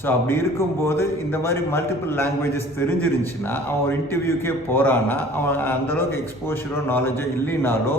So அப்படி இருக்கும்போது இந்த மாதிரி மல்டிபிள் லாங்குவேஜஸ் தெரிஞ்சிருந்துச்சுன்னா அவன் ஒரு இன்டர்வியூக்கே போகிறான்னா அவன் அந்தளவுக்கு எக்ஸ்போஷரோ நாலேஜோ இல்லைனாலோ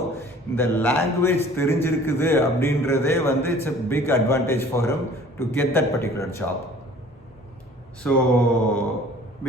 இந்த லாங்குவேஜ் தெரிஞ்சிருக்குது அப்படின்றதே வந்து it's a big advantage for him to get that particular job. So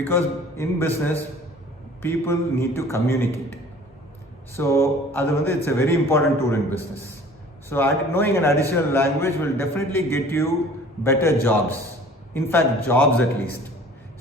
because in business people need to communicate. So அது வந்து it's a very important tool in business. So knowing an additional language will definitely get you better jobs. In fact, jobs at least.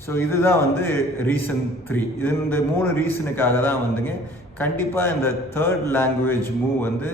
So இதுதான் வந்து reason 3. இது இந்த 3 ரீசனுக்காக தான் வந்துங்க கண்டிப்பாக இந்த தேர்ட் லாங்குவேஜ் மூவ் வந்து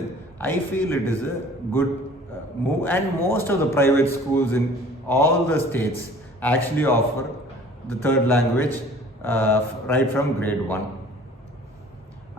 I feel it is a good move, and most of the private schools in all the states actually offer the third language right from grade 1.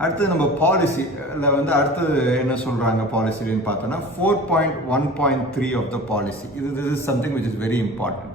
அடுத்தது நம்ம பாலிசியில் வந்து அடுத்தது என்ன சொல்கிறாங்க பாலிசின்னு பார்த்தோன்னா 4.1.3 of the policy. this is something which is very important.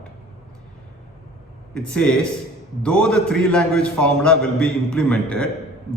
It says, though the 3 language formula will be implemented,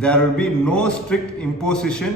there will be no strict imposition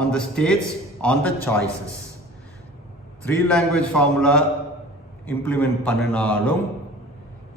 on the states on the choices. 3 language formula implement பண்ணனாலும்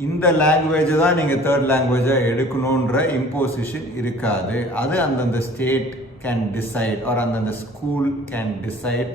இந்த லாங்குவேஜை தான் நீங்கள் third லாங்குவேஜாக எடுக்கணுன்ற imposition இருக்காது. அது அந்தந்த state can decide R அந்தந்த school can decide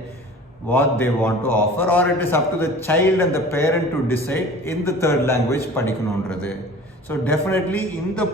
what they want to offer, or it is up to the child and the parent to decide in the third language படிக்கணுன்றது. So definitely in the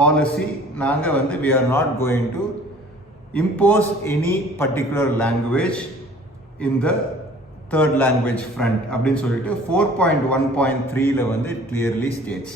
policy நாங்கள் வந்து we are not going to impose any particular language in the third language front அப்படின்னு சொல்லிட்டு 4.1.3ல வந்து it clearly states.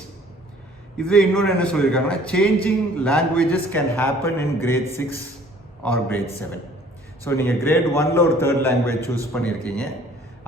இதில் இன்னொன்று என்ன சொல்லியிருக்காங்கன்னா changing languages can happen in grade 6 or grade 7. So நீங்கள் கிரேட் 1ல் ஒரு தேர்ட் லாங்குவேஜ் சூஸ் பண்ணியிருக்கீங்க,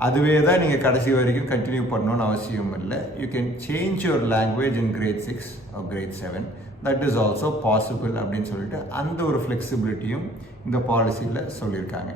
அதுவே தான் நீங்கள் கடைசி வரைக்கும் கண்டினியூ பண்ணணும்னு அவசியம் இல்லை. You can change your language in grade 6 or grade 7. That is also possible அப்படின்னு சொல்லிட்டு அந்த ஒரு ஃப்ளெக்சிபிலிட்டியும் இந்த பாலிசியில் சொல்லியிருக்காங்க.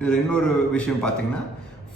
இதில் இன்னொரு விஷயம் பார்த்தீங்கன்னா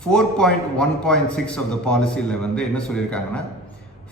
4.1.6 ஆஃப் த பாலிசியில் வந்து என்ன சொல்லியிருக்காங்கன்னா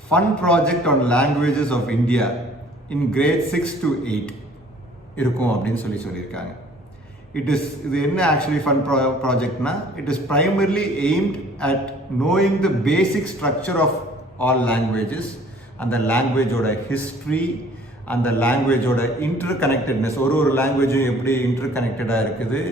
fun project on languages of India in grade 6 to 8 இருக்கும் அப்படின்னு சொல்லியிருக்காங்க. இது என்ன ஆக்சுவலி ஃபன் ப்ராஜெக்ட்னா it is primarily aimed at knowing the basic structure of all languages, அந்த லாங்குவேஜோட ஹிஸ்ட்ரி, அந்த லாங்குவேஜோட இன்டர் கனெக்டட்னஸ், ஒரு லாங்குவேஜும் எப்படி இன்டர் கனெக்டடாக இருக்குது,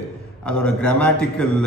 அதோட கிராமட்டிக்கல்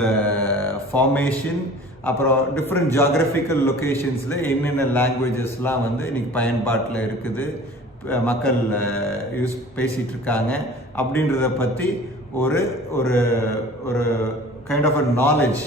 ஃபார்மேஷன், அப்புறம் டிஃப்ரெண்ட் ஜியாகிரபிக்கல் லொக்கேஷன்ஸில் என்னென்ன லாங்குவேஜஸ்லாம் வந்து இன்னைக்கு பயன்பாட்டில் இருக்குது, மக்கள் பேசிகிட்டு இருக்காங்க அப்படின்றத பற்றி ஒரு ஒரு ஒரு கைண்ட் ஆஃப் அ நாலேஜ்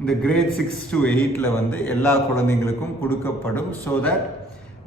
இந்த கிரேட் 6 to 8ல் வந்து எல்லா குழந்தைங்களுக்கும் கொடுக்கப்படும். So that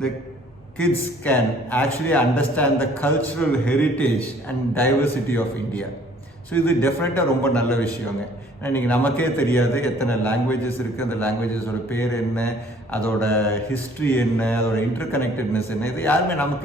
the kids can actually understand the cultural heritage and diversity of India. So இது டெஃபினட்டாக ரொம்ப நல்ல விஷயங்க. இன்றைக்கி நமக்கே தெரியாது எத்தனை லாங்குவேஜஸ் இருக்குது, அந்த லாங்குவேஜஸோட பேர் என்ன, அதோட ஹிஸ்ட்ரி என்ன, அதோட இன்டர் கனெக்டட்னஸ் என்ன, இது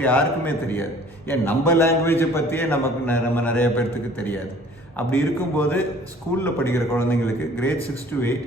யாருக்குமே தெரியாது. ஏன் நம்ம லாங்குவேஜை பற்றியே நம்ம நிறைய பேர்த்துக்கு தெரியாது. அப்படி இருக்கும்போது ஸ்கூலில் படிக்கிற குழந்தைங்களுக்கு கிரேட் 6 to 8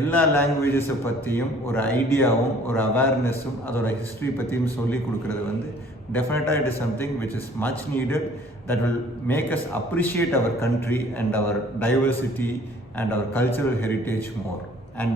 எல்லா லாங்குவேஜஸை பற்றியும் ஒரு ஐடியாவும் ஒரு அவேர்னஸும் அதோட ஹிஸ்ட்ரி பற்றியும் சொல்லி கொடுக்குறது வந்து டெஃபினட்டாக it is something which is much needed that will make us appreciate our country and our diversity and our cultural heritage more, and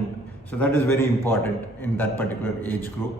so that is very important in that particular age group.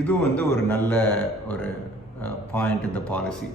இது வந்து ஒரு நல்ல ஒரு point இந்த policy.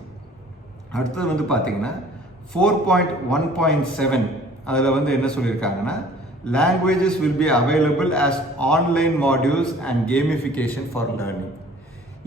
அடுத்தது வந்து பார்த்தீங்கன்னா 4.1.7 அதில் வந்து என்ன சொல்லியிருக்காங்கன்னா languages will be available as online modules and gamification for learning.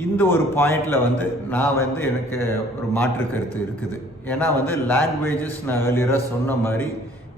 இந்த ஒரு பாயிண்டில் வந்து நான் வந்து எனக்கு ஒரு மாற்று கருத்து இருக்குது. ஏன்னா வந்து லாங்குவேஜஸ் நான் ஏர்லியராக சொன்ன மாதிரி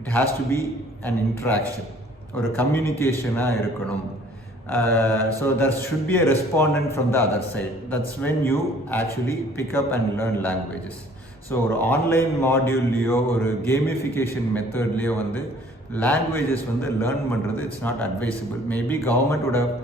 it has to be and interaction, ஒரு கம்யூனிகேஷனாக இருக்கணும். So there should be a respondent from the other side. That's when you actually pick up and learn languages. So ஒரு ஆன்லைன் மாடியூல்லையோ ஒரு கேமிஃபிகேஷன் மெத்தட்லேயோ வந்து லாங்குவேஜஸ் வந்து லேர்ன் பண்ணுறது it's not advisable. Maybe government would have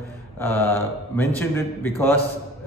mentioned it because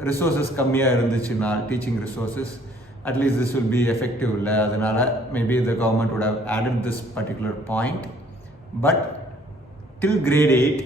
resources கம்மியாக இருந்துச்சுன்னா, teaching resources, at least this will be effective இல்லை, அதனால் maybe the government would have added this particular point. But till grade 8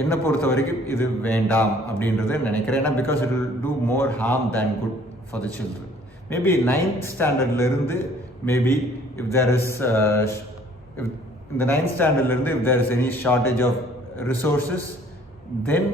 என்னை பொறுத்த வரைக்கும் இது வேண்டாம் அப்படின்றத நினைக்கிறேன். ஏன்னா because it will do more harm than good for the children. Maybe 9th ஸ்டாண்டர்ட்லேருந்து மேபி இஃப் தேர் இஸ் இந்த 9th ஸ்டாண்டர்ட்லேருந்து if there is any shortage of resources then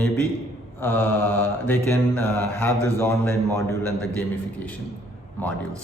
maybe they can have this online module and the gamification modules.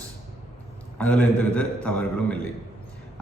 அதில் எந்த வித தவறுகளும் இல்லை.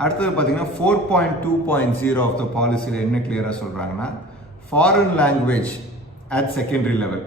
அடுத்தது பார்த்தீங்கன்னா 4.2.0 of the பாலிசியில் என்ன கிளியராக சொல்கிறாங்கன்னா, foreign language at secondary level,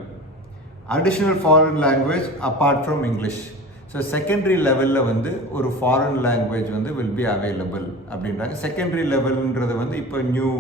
additional foreign language apart from English. So secondary லெவலில் வந்து ஒரு ஃபாரின் லாங்குவேஜ் வந்து வில் பி அவைலபிள் அப்படின்றாங்க. செகண்டரி லெவல்ன்றது வந்து இப்போ நியூ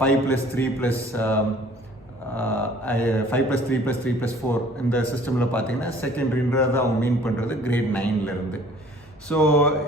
5+3+3+4 இந்த சிஸ்டமில் பார்த்தீங்கன்னா செகண்டரின்றதை அவங்க மீன் பண்ணுறது கிரேட் 9லேருந்து. ஸோ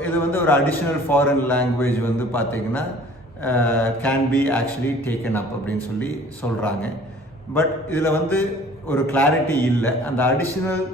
இது வந்து ஒரு அடிஷ்னல் ஃபாரின் லாங்குவேஜ் வந்து பார்த்தீங்கன்னா can be actually taken up அப்படின்னு சொல்லி சொல்கிறாங்க. பட் இதில் வந்து ஒரு கிளாரிட்டி இல்லை. அந்த அடிஷ்னல்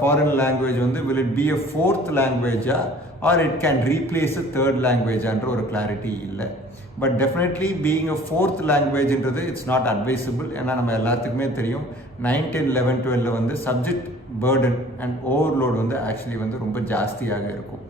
ஃபாரின் லாங்குவேஜ் வந்து will it be a fourth language or it can replace a third language என்ற ஒரு கிளாரிட்டி இல்லை. But definitely being a fourth லாங்குவேஜ்ன்றது இட்ஸ் நாட் அட்வைசபிள். ஏன்னா நம்ம எல்லாத்துக்குமே தெரியும் 9, 10, 11, 12 வந்து சப்ஜெக்ட் பேர்டன் அண்ட் ஓவர்லோட் வந்து ஆக்சுவலி வந்து ரொம்ப ஜாஸ்தியாக இருக்கும்.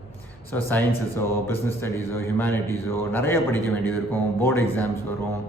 ஸோ சயின்ஸஸோ, பிஸ்னஸ் ஸ்டடீஸோ, ஹியூமனிட்டிஸோ நிறைய படிக்க வேண்டியது இருக்கும். போர்டு எக்ஸாம்ஸ் வரும்,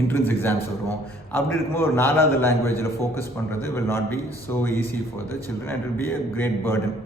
என்ட்ரன்ஸ் எக்ஸாம்ஸ் வரும். அப்படி இருக்கும்போது ஒரு 4வது லாங்குவேஜில் ஃபோக்கஸ் பண்ணுறது will not be so easy for the children and it will be a great burden.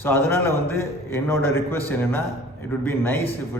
So அதனால் வந்து என்னோட ரிக்வெஸ்ட் என்னென்னா, it would be nice if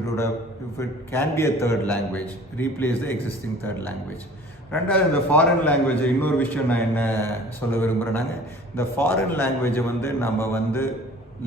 it can be a third language, replace the existing third language. ரெண்டாவது இந்த foreign language இன்னொரு விஷயம் நான் என்ன சொல்ல விரும்புகிறேன்னாங்க, இந்த ஃபாரின் லாங்குவேஜை வந்து நம்ம வந்து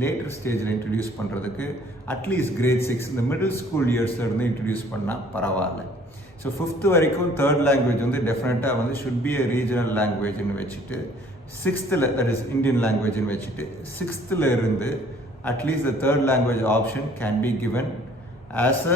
லேட்டர் ஸ்டேஜில் இன்ட்ரடியூஸ் பண்ணுறதுக்கு அட்லீஸ்ட் கிரேட் 6 இந்த மிடில் ஸ்கூல் இயர்ஸ்லேருந்து இன்ட்ரடியூஸ் பண்ணால் பரவாயில்ல. ஸோ 5th வரைக்கும் தேர்ட் லாங்குவேஜ் வந்து டெஃபினட்டாக வந்து ஷுட் பி அ ரீஜனல் லாங்குவேஜ்னு வச்சுட்டு, 6th தட் இஸ் இந்தியன் லாங்குவேஜ்னு வச்சுட்டு 6th இருந்து at least the third language option can be given as a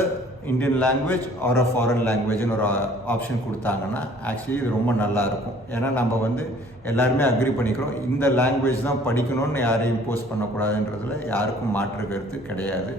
Indian language or a foreign language ஒரு ஆப்ஷன் கொடுத்தாங்கன்னா ஆக்சுவலி இது ரொம்ப நல்லா இருக்கும். ஏன்னா நம்ம வந்து எல்லாருமே அக்ரி பண்ணிக்கிறோம் இந்த லாங்குவேஜ் தான் படிக்கணும்னு யாரையும் இம்போஸ் பண்ணக்கூடாதுன்றதுல யாருக்கும் மாற்று கருத்து கிடையாது.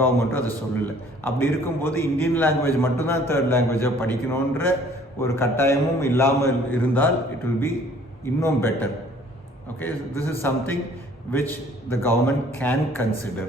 கவர்மெண்ட்டும் அதை சொல்லலை. அப்படி இருக்கும்போது இந்தியன் லாங்குவேஜ் மட்டும்தான் தேர்ட் லாங்குவேஜாக படிக்கணுன்ற ஒரு கட்டாயமும் இல்லாமல் இருந்தால் இட் வில் பி இன்னும் better. Okay, this is something which the government can consider.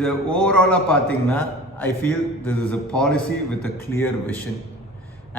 The overall பார்த்தீங்கன்னா I feel this is a policy with a clear vision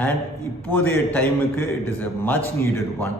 and இப்போதைய டைமுக்கு it is a much needed one.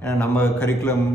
ஏன்னா நம்ம curriculum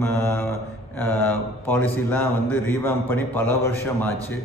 பாலிசிலாம் வந்து revamp பண்ணி பல வருஷம் ஆச்சு.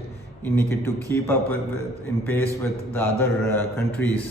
இன்னைக்கு to keep up in pace with the other countries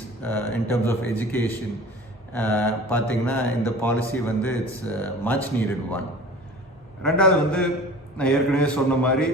in terms of education பார்த்தீங்கன்னா இந்த பாலிசி வந்து இட்ஸ் மச் நீடட் ஒன். ரெண்டாவது வந்து நான் ஏற்கனவே சொன்ன மாதிரி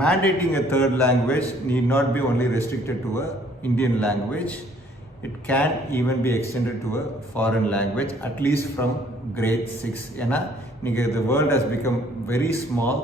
mandating a third language need not be only restricted to a Indian language. It can even be extended to a foreign language at least from grade 6. ஏன்னா இன்னைக்கு the world has become very small.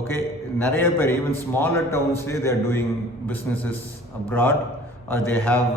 Okay, நிறைய பேர் even smaller townsலேயே they are doing businesses abroad or they have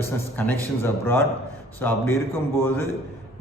business connections abroad. So அப்படி இருக்கும்போது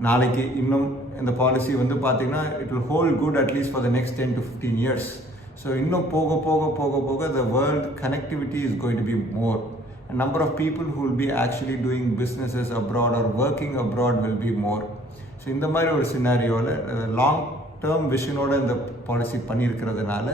நாளைக்கு இன்னும் இந்த policy வந்து பார்த்தீங்கன்னா it will hold good at least for the next 10 to 15 years. ஸோ இன்னும் போக போக போக போக the world connectivity is going to be more. Number of people who will be actually doing businesses abroad or working abroad will be more. So இந்த மாதிரி ஒரு சினாரியோவில் long term விஷனோட இந்த பாலிசி பண்ணியிருக்கிறதுனால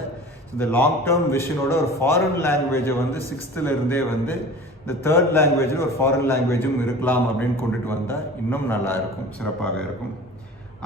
இந்த லாங் டேர்ம் விஷனோட ஒரு ஃபாரின் லாங்குவேஜை வந்து 6th இருந்தே வந்து இந்த தேர்ட் லாங்குவேஜில் ஒரு ஃபாரின் லாங்குவேஜும் இருக்கலாம் அப்படின்னு கொண்டுட்டு வந்தால் இன்னும் நல்லா இருக்கும், சிறப்பாக இருக்கும்.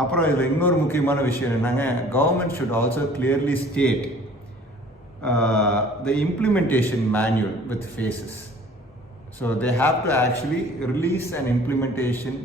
அப்புறம் இதில் இன்னொரு முக்கியமான விஷயம் என்னங்க, government should also clearly state the implementation manual with phases. So they have to actually release and implementation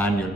manual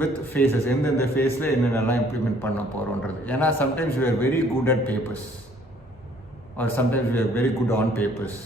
with phases. எந்தெந்த ஃபேஸில் என்னென்னலாம் இம்ப்ளிமெண்ட் பண்ண போகிறோன்றது. ஏன்னா sometimes we are very good at papers or sometimes we are very good on papers,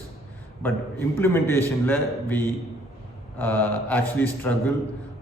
but implementationல we actually struggle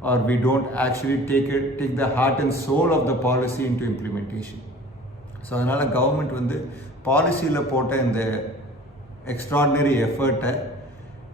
or we don't actually take the heart and soul of the policy into implementation. So அதனால் government வந்து பாலிசியில் போட்ட இந்த extraordinary எஃபர்ட்டை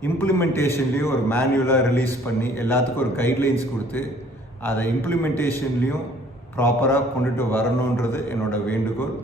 இம்ப்ளிமெண்டேஷன்லேயும் ஒரு மேனுவலாக release பண்ணி எல்லாத்துக்கும் ஒரு guidelines கொடுத்து அதை இம்ப்ளிமெண்டேஷன்லேயும் ப்ராப்பராக கொண்டுட்டு வரணுன்றது என்னோட வேண்டுகோள்.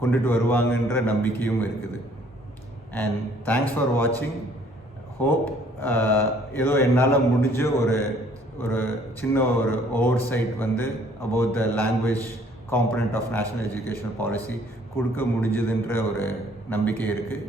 கொண்டுட்டு வருவாங்கன்ற நம்பிக்கையும் இருக்குது. அண்ட் தேங்க்ஸ் ஃபார் வாட்சிங். ஹோப் ஏதோ என்னால் முடிஞ்ச ஒரு சின்ன ஒரு ஓவர் சைட் வந்து about the language component of national educational policy கொடுக்க முடிஞ்சதுன்ற ஒரு நம்பிக்கை இருக்குது.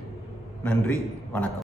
நன்றி, வணக்கம்.